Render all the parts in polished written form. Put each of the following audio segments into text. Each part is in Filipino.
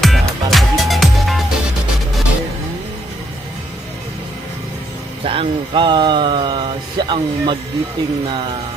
t-shirt para sa gift. Siya ang mag-meeting na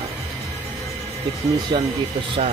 technician dito sa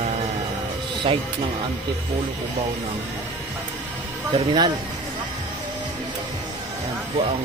site ng Antipolo Cubao ng terminal. Yan po ang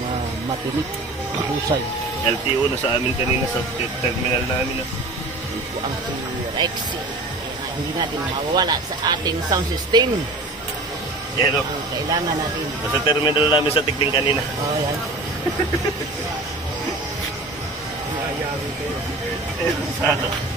matinik, mahusay. LTO na sa amin kanina sa terminal namin. Yan po ang si Rexy. Hindi natin mawawala sa ating sound system. Yan o. Ang kailangan natin. Sa terminal namin sa Tikling kanina. Oh, yan.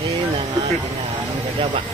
Yan ang ating nagagawa.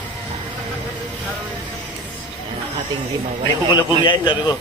Yan ang ating himawa. Ay ko muna bumiyahin, sabi ko.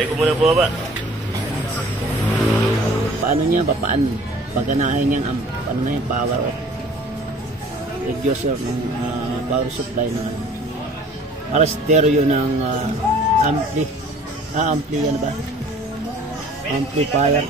Ay ko muna bumaba. Paano niya ba? Pagkanahin niyang ano na yung power off. Reducer ng power supply ng para stereo ng ampli. Ampli yan ba? Amplifier.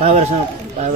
Power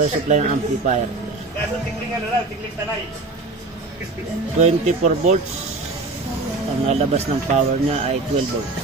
supply ng amplifier. 24 volts. Ang labas ng power niya ay 12 volts.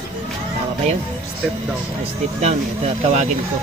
Tama ba yun? Step down. Step down. Ito, tawagin ko.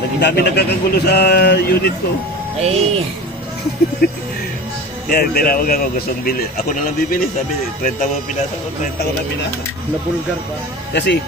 Dami nagkakagulo sa unit ko. Ay. Yan, tinawag ako, gustong bili. Ako na lang bibili, sabi, 30 mo pinasa ko, 30 ko na pinasa. Nabulgar pa. Kasi,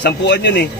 10 yun eh.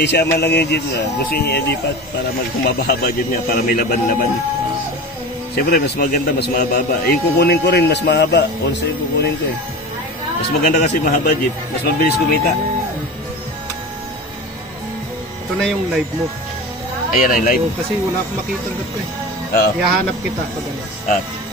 Eh, siya man lang yung jeep niya. Gusto niya i-lipat para magkumababa jeep niya, para may laban-laban. Siyempre, mas maganda, mas mahaba. Eh, yung kukunin ko rin, mas mahaba. 11 yung kukunin ko eh. Mas maganda kasi mahaba jeep, mas mabilis kumita. Ito na yung live mo. Ayan ay live. Kasi wala akong makita ng eh. Oo. Ihahanap kita pag ano.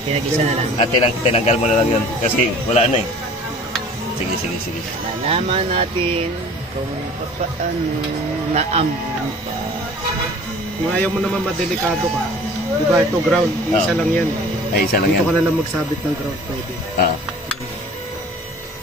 Pinag-isa na lang. At tinanggal mo na lang yun. Kasi wala na eh. Sige. Nalaman natin kung paano naampa. Kung ayaw mo naman madelikado ka, di ba ito ground, isa lang yan. Ay, isa lang dito yan. ka na lang magsabit ng ground, pwede.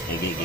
Sige.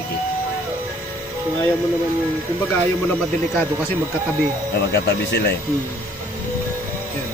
Kung ayaw mo naman yung, kumbaga ayaw mo na madelikado kasi magkatabi. Magkatabi sila eh. Yan.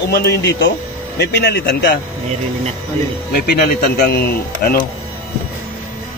Umano yun dito? May pinalitan ka? Meron na. May pinalitan kang ano?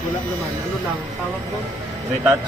Wala naman, ano lang, tawag mo? Retouch?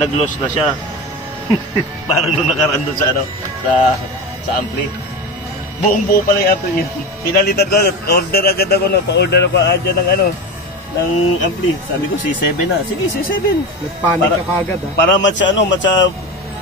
Nag-loss na siya. Parang nung nakaraan doon sa ano, sa ampli. Buong-buo pala yung ampli. Pinalitan ko, order agad ako, pa-order ako adya ng ano, ng ampli. Sabi ko C7 na. Sige, C7. Nagpanik ka kagad ha? Para matcha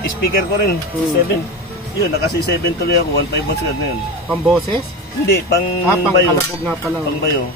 speaker ko rin, C7. Yun, naka C7 tuloy ako, 1.5 watts na yun. Pamboses? Hindi, pang bayo. Kalabog nga pala. Pang bayo.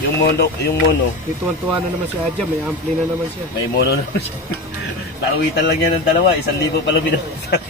Yung mono. Tuwan-tuwa na naman si Adja, may ampli na naman siya. May mono na naman siya. Nakawitan lang yan ng dalawa, 1,000 pala binasa.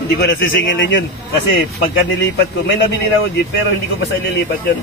Hindi ko nasisingilin yun. Kasi pagka nilipat ko, may nabili na ako jeep, pero hindi ko basta nilipat yun.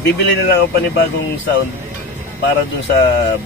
Bibili na lang ako panibagong sound para dun sa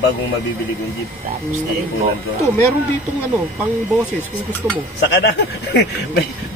bagong mabibili kong jeep. Tapos ito, meron ditong ano, pang boses kung gusto mo. Saka na.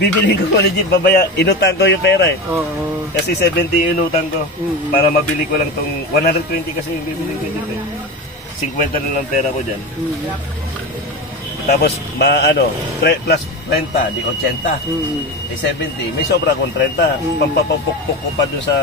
Bibili ko ng jeep, inutang ko yung pera eh. Kasi 70 inutang ko. Para mabili ko lang tong 120 kasi yung bibili ko jeep eh. 50 na lang pera ko dyan. Tapos, plus 30, di 80. Di 70. May sobra kong 30. Pampapapukpuk ko pa dun sa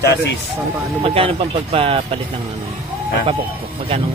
chassis. Magkano pang pagpapalit ng ano? Pagpapukpuk? Magkano?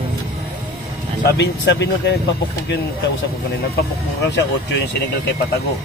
Sabi nung kayo, nagpapukpuk yun, kausap ko kanina. Nagpapukpuk raw siya, 8 yung siningil kay Patago.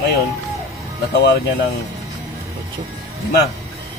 Ngayon, natawar niya ng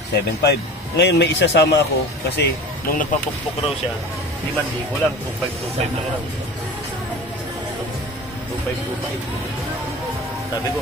7.5. Ngayon, may isasama ako kasi nung nagpapukpuk raw siya, 5,000 lang, 2.5 lang raw. 2.5. Sabi ko,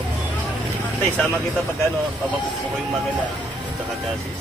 hindi, sama kita pag papapukpuk ko yung makina at saka chassis.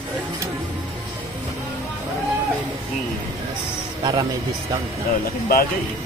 Para may discount. Laking bagay eh.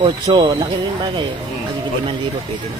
8, laki rin bagay. Magiging 5,000 pwede na.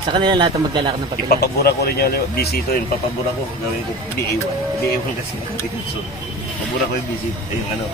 Sa kanila lahat ang maglalakad ng papel. Ipapabura ko rin yung BC to yun. Papabura ko. Gawin ko BA1. BA1 kasi so, pabura ko yung BC. Yung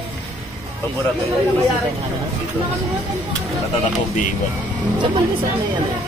pabura ko yung BC. Natata ko BA1. Sa balik sana yan eh.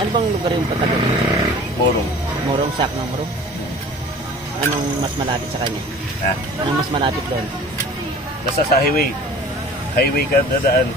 Ano bang lugar yung Patago? Morong, sak ng Morong? Anong mas malapit sa kanya? Anong mas malapit doon? Nasa sa highway. Highway ka dadaan.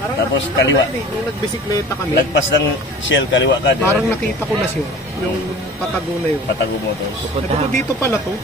Parang Tapos nakita ko kaliwa. na yun eh. Nung nagbisikleta kami, Lagpas ng Shell, kaliwa ka. di ba? parang nakita ko na siya. Yung patago na yun. Patago mo to. Sabi ko, Pupuntahan. dito pala to.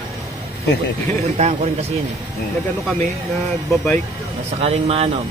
Pupuntahan ko rin kasi yun eh. Nag-ano kami, nagbabike. Sakaling maano,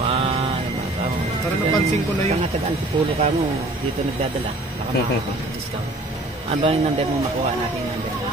Parang napansin ko na yun. Tanga-tagaan si Pulo ka mo, dito nagdadala. Baka makaka-discount. Ano ba yung number mo makuha natin yung number mo?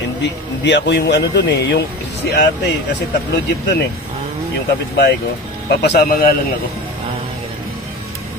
Hindi ako yung ano dun eh. Yung si ate, kasi tatlo jeep dun eh. Yung kapitbahay ko. Papasama nga lang ako. Ganun.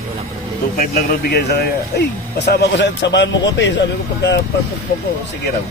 Wala problema. 2.5 lang rin bigay sa kanya. Ay, pasama ko sa samahan mo ko te. Sabi ko pagka ko, sige raw.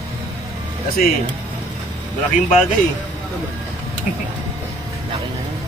Kasi, malaking bagay eh. Laki nga nun.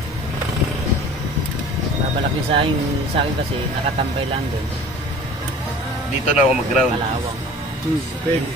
Babalak niya sa akin kasi nakatambay lang doon. Dito na ako mag-ground. Malawang. Pwede.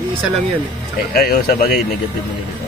Isa lang yan eh. Sa bagay, negative.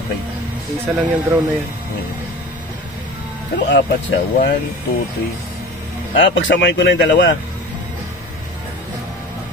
Okay. Isa lang yung ground na yan. Ano, apat siya? 1, 2, 3. Pagsamahin ko na yung dalawa.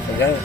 Okay.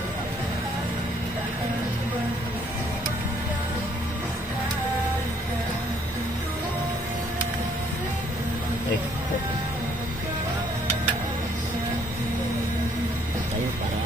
Tayo para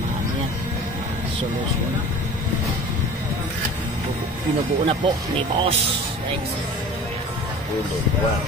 maano yan. Solusyon. Pinubuo na po ni Boss. Thanks. Wow.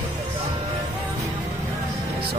So,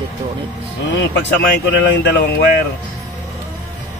electronics. Pagsamahin ko na lang yung dalawang wire.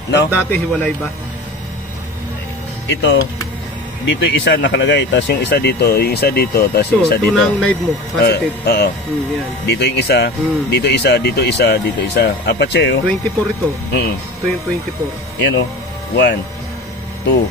No? Dati hiwalay ba? Ito, dito yung isa nakalagay, tapos yung isa dito, tapos yung So, isa ito dito. na ang knife mo. Positive. Oo. Yan. Dito yung isa, dito isa, dito isa, dito isa. Apat siya yun. 24 ito. Mm. Ito yung 24. Yan o. 1, 2,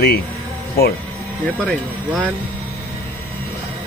3, 4. Yan pa rin. 1,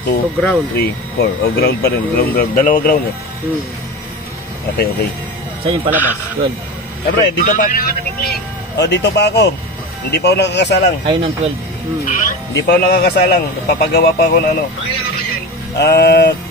2, So, ground. 3, 4. O, ground pa rin. Ground. Dalawa ground eh. Okay. Saan yung palabas? 12. Siyempre, dito pa. Dito pa ako. Hindi pa ako nakakasalang. Ayun ng 12. Hindi pa ako nakakasalang. Papagawa pa ako ng ano.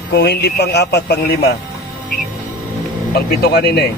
Kung hindi pang 4, pang 5. Pang 7 kanina eh.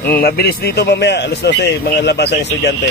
Mabilis dito mamaya. Alas 12, mga labasan ng estudyante.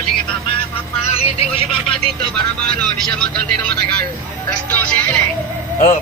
Sige, papakitin ko si Papa dito para paano, hindi siya magkantay ng matagal. Alas 12 yan eh.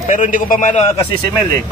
Pero hindi ko pa mano kasi si Mel eh.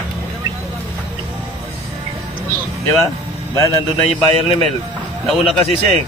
Di ba? Nandun na yung buyer ni Mel. Nauna kasi siya eh.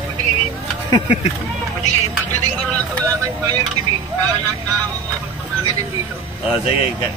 Sige, pagdating ko na wala may buyer TV. Anak na ako magpapagatin dito. Sige.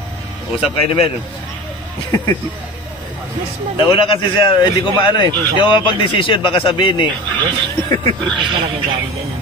Usap kayo ni Mel. Nauna kasi siya, hindi ko maano eh. Hindi ko mapag-decision, baka sabihin eh. Mas malaki sa akin dyan yan.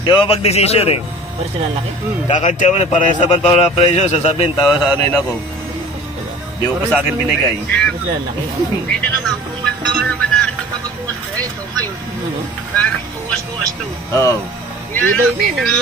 Hindi ko mapag-decision eh. Pero sila laki. Kakantya mo na, parehas naman pa wala presyo, sasabihin, tawa sa ano yun ako. Hindi ko pa sa akin binigay. Pero sila laki. Pwede naman, kung magtawa naman na kapag-buwas na ito, kayo. Parang buwas-buwas to. Oo. Iba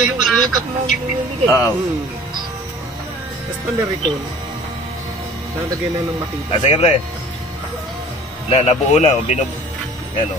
yung inikot mo bibigay. Oo. Tapos pala recall. Nalagay na ng makita. Sige pre. Nabuo na, yan o.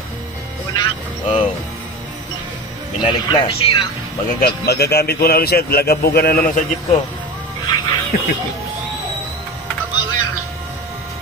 Una ako. Oo. Binalik na. Nasira. Magagamit ko na ulit siya. Lagabugan na naman sa jeep ko. Power.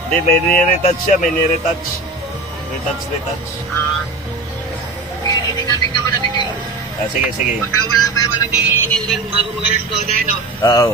Hindi, may ni-retouch siya. May ni-retouch. Retouch. Hindi natin naman natin kayo. Sige. Pagka wala pa yung walang hihinil din bago mag-alas 12, no? Oo.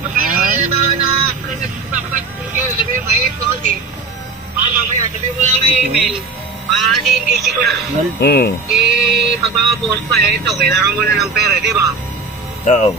Pagka wala na nagpapatigil, sabi mo may konti. Baka mamaya, sabi mo lang may email. Kasi hindi siguro. Pagpapabukas pa, ito, kailangan mo na ng pera, di ba? Oo.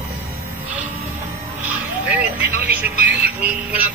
Ito, isip pa yun. Kung wala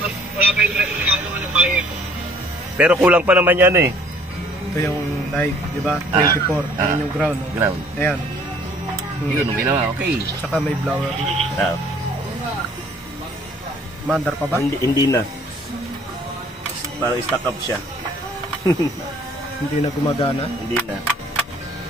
pa yung ginagawa ng buyer. Pero kulang pa naman yan eh. Ito yung live, di ba? 24. Ayan yung ground. No? Ground. Ayan. Yun, ginawa. Okay. Saka may blower. Mandar pa ba? Hindi na. Parang stock up siya. Hindi na gumagana. Hindi na.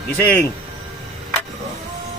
Gising!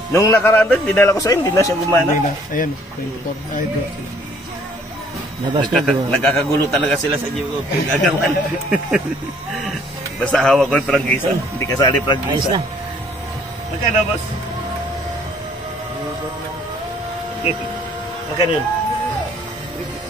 Nung nakaraan doon, dinala ko sa'yo, hindi na siya gumana. Hindi na. Ayan, 24. Ay, doon sila. Labas na doon. Nagkakagulo talaga sila sa jeep ko. Gagawan. Basta hawak ko yung prangkisa. Hindi kasali Ayos prangkisa. na. Magkano, boss? Magkano yun?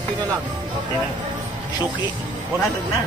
Hindi na lang. Okay na. Shuki. 100 na.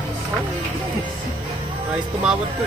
Ayos tumawad ko.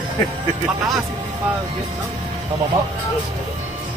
Pataas, hindi pa get down. Pababa.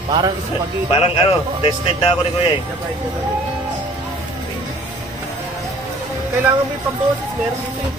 Parang spaghetti. Parang ano, tested na ako ni Kuya eh. Kailangan mo yung pamboses, meron dito yung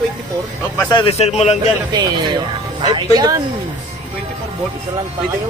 24. Oh, basta reserve mo lang dyan. Okay. Ay, Ayan. 24 volts. Isa lang tayo. Pwede-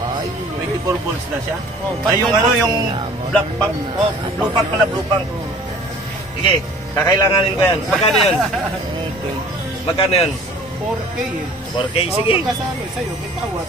Babay. 24 volts na siya. Oh, Ay, yung ano, yung black pump. Oh, blue pump pala, blue pump. Sige, kakailanganin ko yan. Magkano yun? Magkano yun? 4K eh. 4K, sige. Oh, pagka sa ano, sa'yo, may tawad.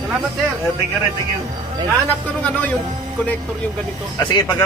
Salamat, sir. Thank you rin, thank you. Nahanap ko nung ano, yung connector yung ganito. Ah, sige, pag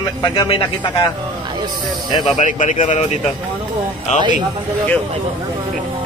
may nakita ka, Ayos. babalik-balik naman ako dito. Yung ano ko. Ah, okay. Ay, Thank you. ay,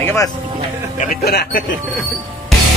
Thank you, boss. Kapit ko na.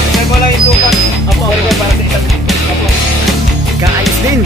Isang mo lang yung lupa. Apo. Sorry ka para sa isang. Kaayos din.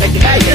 Nagkaya.